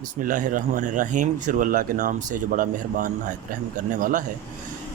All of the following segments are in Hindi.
बिस्मिल्लाहिर्रहमानिर्रहीम। शुरू अल्लाह के नाम से जो बड़ा मेहरबान नहायत रहम करने वाला है।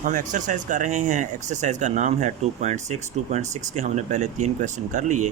हम एक्सरसाइज कर रहे हैं। एक्सरसाइज का नाम है 2.6 के हमने पहले 3 क्वेश्चन कर लिए।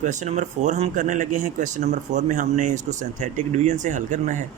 क्वेश्चन नंबर 4 हम करने लगे हैं। क्वेश्चन नंबर 4 में हमने इसको सिंथेटिक डिवीजन से हल करना है।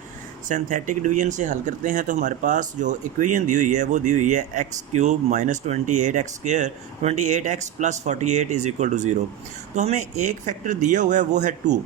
सिंथेटिक डिवीजन से हल करते हैं तो हमारे पास जो इक्वेशन दी हुई है वो दी हुई है x³ - 28x² 28x + 48 = 0। तो हमें एक फैक्टर दिया हुआ है वो है 2।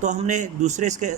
तो हमने दूसरे इसके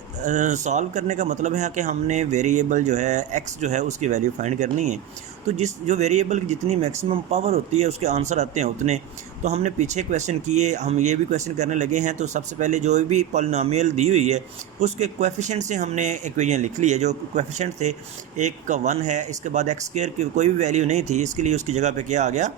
सॉल्व करने का मतलब है कि हमने वेरिएबल जो है x जो है उसकी वैल्यू फाइंड करनी है। तो जो वेरिएबल की जितनी मैक्सिमम पावर होती है उसके आंसर आते हैं उतने। तो हमने पीछे क्वेश्चन किए, हम ये भी क्वेश्चन करने लगे हैं। तो सबसे पहले जो भी पॉलिनोमियल दी हुई है उसके कोएफिशिएंट से हमने इक्वेशन लिख ली है। जो कोएफिशिएंट थे, एक का 1 है, इसके बाद x² की कोई भी वैल्यू नहीं थी, इसके लिए उसकी जगह पे क्या आ गया,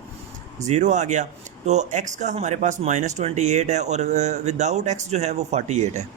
0 आ गया। तो x का हमारे पास -28 है और विदाउट x जो है वो 48 है।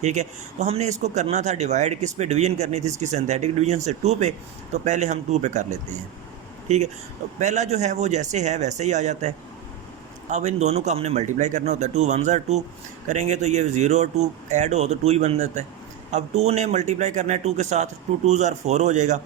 ठीक है, तो हमने इसको करना था डिवाइड, किस पे डिवीजन करनी थी इसकी, सिंथेटिक डिवीजन से 2 पे। तो पहले हम 2 पे कर लेते हैं। ठीक है, तो पहला जो है वो जैसे है वैसे ही आ जाता है। अब इन दोनों को हमने मल्टीप्लाई करना होता है। 2 1 ज़ा 2 करेंगे तो ये 0 और 2 ऐड हो तो 2 ही बन जाता है। अब 2 ने मल्टीप्लाई करना है 2 के साथ, 2 2 ज़ा 4 हो जाएगा।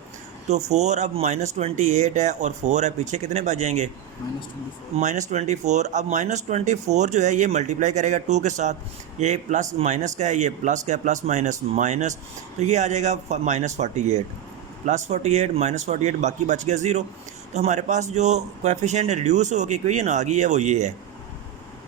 तो 4 अब -28 है और 4 है, पीछे कितने बच जाएंगे, -24। अब -24 जो है ये मल्टीप्लाई करेगा 2 के साथ, ये प्लस माइनस का है, ये प्लस का है, प्लस माइनस माइनस, तो ये आ जाएगा -48 प्लस 48 -48, बाकी बच गया 0। तो हमारे पास जो कोएफिशिएंट रिड्यूस हो गई इक्वेशन आ गई है वो ये है।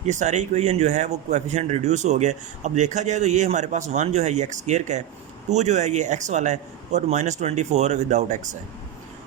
ये सारे इक्वेशन जो है वो कोएफिशिएंट रिड्यूस हो गए। अब देखा जाए तो ये हमारे पास 1 जो है ये x² का है, 2 जो है ये x वाला है और -24 विदाउट x है।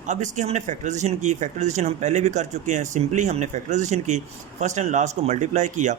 अब इसकी हमने फैक्टराइजेशन की। फैक्टराइजेशन हम पहले भी कर चुके हैं। सिंपली हमने फैक्टराइजेशन की, फर्स्ट एंड लास्ट को मल्टीप्लाई किया।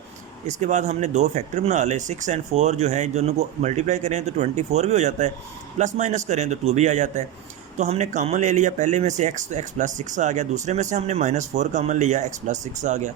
इसके बाद हमने 2 फैक्टर बना ले, 6 और 4 जो है दोनों को मल्टीप्लाई करें तो 24 भी हो जाता है, प्लस माइनस करें तो 2 भी आ जाता है। तो हमने कॉमन ले लिया, पहले में से x तो x + 6 आ गया, दूसरे में से हमने -4 कॉमन लिया, x + 6 आ गया।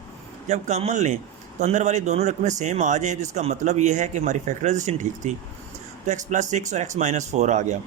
जब कॉमन लें तो अंदर वाली दोनों रकमें सेम आ जाएँ तो इसका मतलब ये है कि हमारी फैक्टराइजेशन ठीक थी। तो x + 6 और x - 4 आ गया।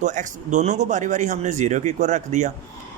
तो x दोनों को बारी बारी हमने 0 के इक्वल रख दिया।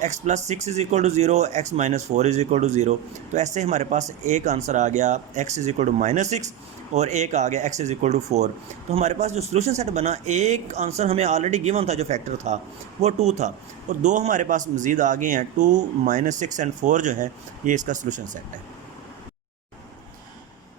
x + 6 = 0, x - 4 = 0। तो ऐसे हमारे पास एक आंसर आ गया, x = -6 और एक आ गया x = 4। तो हमारे पास जो सोल्यूशन सेट बना, एक आंसर हमें ऑलरेडी गिवन था, जो फैक्टर था वो 2 था और 2 हमारे पास मज़ीद आ गए हैं। 2 -6 और 4 जो है ये इसका सोल्यूशन सेट है।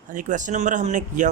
हाँ जी, क्वेश्चन नंबर हमने किया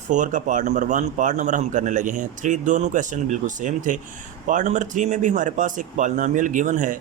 4 का पार्ट नंबर 1, पार्ट नंबर हम करने लगे हैं 3। दोनों क्वेश्चन बिल्कुल सेम थे। पार्ट नंबर 3 में भी हमारे पास एक पॉलिनोमियल गिवन है,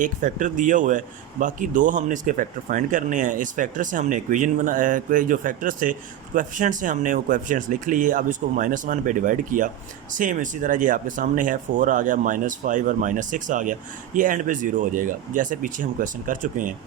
एक फैक्टर दिया हुआ है, बाकी 2 हमने इसके फैक्टर फाइंड करने हैं। इस फैक्टर से हमने इक्वेशन जो फैक्टर्स थे कोएफिशिएंट से हमने वो कोएफिशिएंट्स लिख लिए। अब इसको -1 पे डिवाइड किया। सेम इसी तरह ये आपके सामने है, 4 आ गया, -5 और -6 आ गया, ये एंड पे 0 हो जाएगा, जैसे पीछे हम क्वेश्चन कर चुके हैं।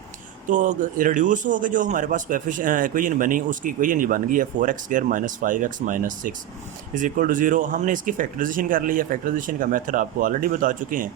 तो रिड्यूस हो गए जो हमारे पास इक्वेशन बनी, उसकी इक्वेशन ये बन गई है 4x² - 5x - 6 = 0। हमने इसकी फैक्टराइजेशन कर ली है। फैक्टराइजेशन का मेथड आपको ऑलरेडी बता चुके हैं।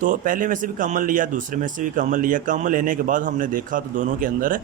तो पहले में से भी कॉमन लिया, दूसरे में से भी कॉमन लिया। कॉमन लेने के बाद हमने देखा तो दोनों के अंदर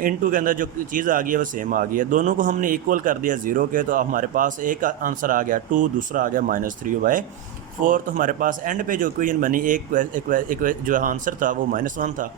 इनटू के अंदर जो चीज़ आ गई है वो सेम आ गई है। दोनों को हमने इक्वल कर दिया 0 के। तो हमारे पास एक आंसर आ गया 2, दूसरा आ गया -3/4। तो हमारे पास एंड पे जो इक्वेशन बनी, एक जो आंसर था वो -1 था,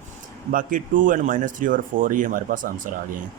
बाकी 2 और -3 और 4 ये हमारे पास आंसर आ गए हैं।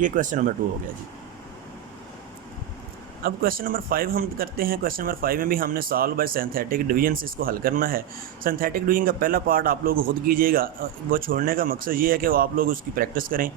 ये क्वेश्चन नंबर 2 हो गया जी। अब क्वेश्चन नंबर 5 हम करते हैं। क्वेश्चन नंबर 5 में भी हमने सॉल्व बाय सिंथेटिक डिवीजन से इसको हल करना है। सिंथेटिक डिवीजन का पहला पार्ट आप लोग खुद कीजिएगा। वो छोड़ने का मकसद ये है कि वो आप लोग उसकी प्रैक्टिस करें।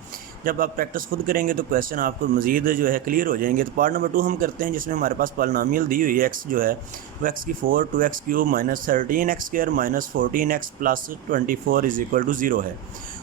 जब आप प्रैक्टिस खुद करेंगे तो क्वेश्चन आपको मज़ीद जो है क्लियर हो जाएंगे। तो पार्ट नंबर 2 हम करते हैं, जिसमें हमारे पास पॉलिनोमियल दी हुई है x जो है वो x⁴ 2x³ - 13x² - 14x + 24 = 0 है।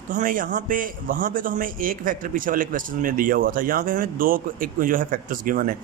तो हमें यहाँ पे, वहाँ पे तो हमें एक फैक्टर पीछे वाले क्वेश्चन में दिया हुआ था, यहाँ पे हमें 2 एक जो है फैक्टर्स गिवन है,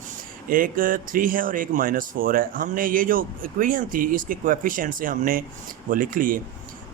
एक 3 है और एक -4 है। हमने ये जो इक्वेशन थी इसके कोएफिशिएंट से हमने वो लिख लिए।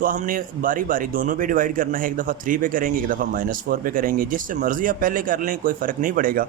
तो हमने बारी बारी दोनों पे डिवाइड करना है, एक दफ़ा 3 पे करेंगे, एक दफ़ा -4 पे करेंगे, जिससे मर्ज़ी आप पहले कर लें, कोई फ़र्क नहीं पड़ेगा।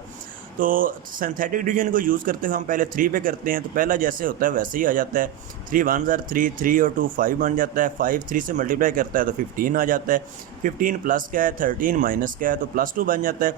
तो सिंथेटिक डिवीजन को यूज़ करते हुए हम पहले 3 पे करते हैं, तो पहला जैसे होता है वैसे ही आ जाता है। 3 1 ज़ा 3, 3 और 2 5 बन जाता है। 5 3 से मल्टीप्लाई करता है तो 15 आ जाता है। 15 प्लस क्या है, 13 माइनस क्या है तो +2 बन जाता है।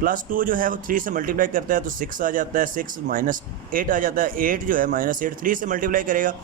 +2 जो है वो 3 से मल्टीप्लाई करता है तो 6 आ जाता है। 6 -8 आ जाता है। 8 जो है -8 3 से मल्टीप्लाई करेगा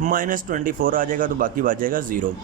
-24 आ जाएगा, तो बाकी बच जाएगा 0।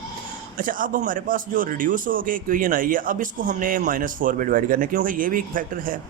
अच्छा, अब हमारे पास जो रिड्यूस हो के इक्वेशन आई है, अब इसको हमने -4 पे डिवाइड करना है, क्योंकि ये भी एक फैक्टर है।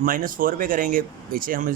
-4 पे करेंगे। पीछे हम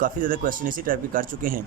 काफ़ी ज़्यादा क्वेश्चन इसी टाइप के कर चुके हैं।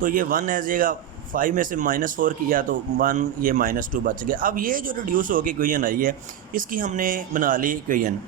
तो ये 1 आ जाएगा, 5 में से -4 किया तो 1, ये -2 बच गया। अब ये जो रिड्यूस होकर इक्वेशन आई है, इसकी हमने बना ली इक्वेशन,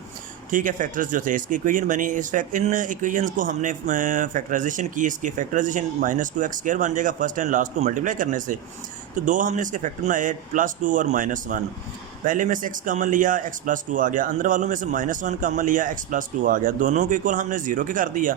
ठीक है। फैक्टर्स जो थे इसकी इक्वेशन बनी, इन इक्वेशंस को हमने फैक्टराइजेशन की। इसकी फैक्टराइजेशन -2x² बन जाएगा फर्स्ट एंड लास्ट को मल्टीप्लाई करने से। तो 2 हमने इसके फैक्टर बनाए +2 और -1। पहले में से x कॉमन लिया, x + 2 आ गया। अंदर वालों में से -1 कॉमन लिया, x + 2 आ गया। दोनों को इक्वल हमने 0 के कर दिया।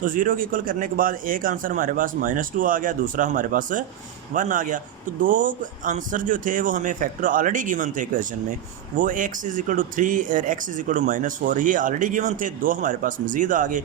तो 0 के इक्वल करने के बाद एक आंसर हमारे पास -2 आ गया, दूसरा हमारे पास 1 आ गया। तो 2 आंसर जो थे वो हमें फैक्टर ऑलरेडी गिवन थे क्वेश्चन में। वो x = 3 और x = -4 ये ऑलरेडी गिवन थे। 2 हमारे पास मज़ीद आ गए।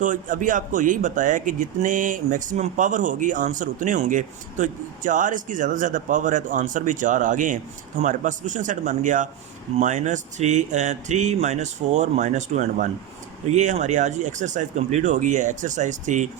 तो अभी आपको यही बताया कि जितने मैक्सिमम पावर होगी आंसर उतने होंगे। तो 4 इसकी ज़्यादा से ज़्यादा पावर है तो आंसर भी 4 आ गए हैं। तो हमारे पास सोल्यूशन सेट बन गया -3, -4, -2 एंड 1। तो ये हमारी आज एक्सरसाइज कंप्लीट हो गई है। एक्सरसाइज थी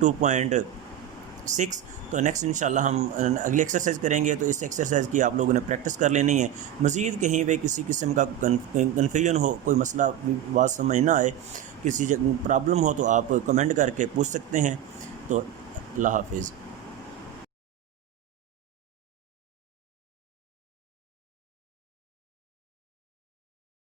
2.6। तो नेक्स्ट इंशाल्लाह हम अगली एक्सरसाइज करेंगे। तो इस एक्सरसाइज की आप लोगों ने प्रैक्टिस कर लेनी है। मज़ीद कहीं पे किसी किस्म का कन्फ्यूजन हो, कोई मसला बात समझ ना आए, किसी प्रॉब्लम हो तो आप कमेंट करके पूछ सकते हैं। तो अल्लाह हाफिज़।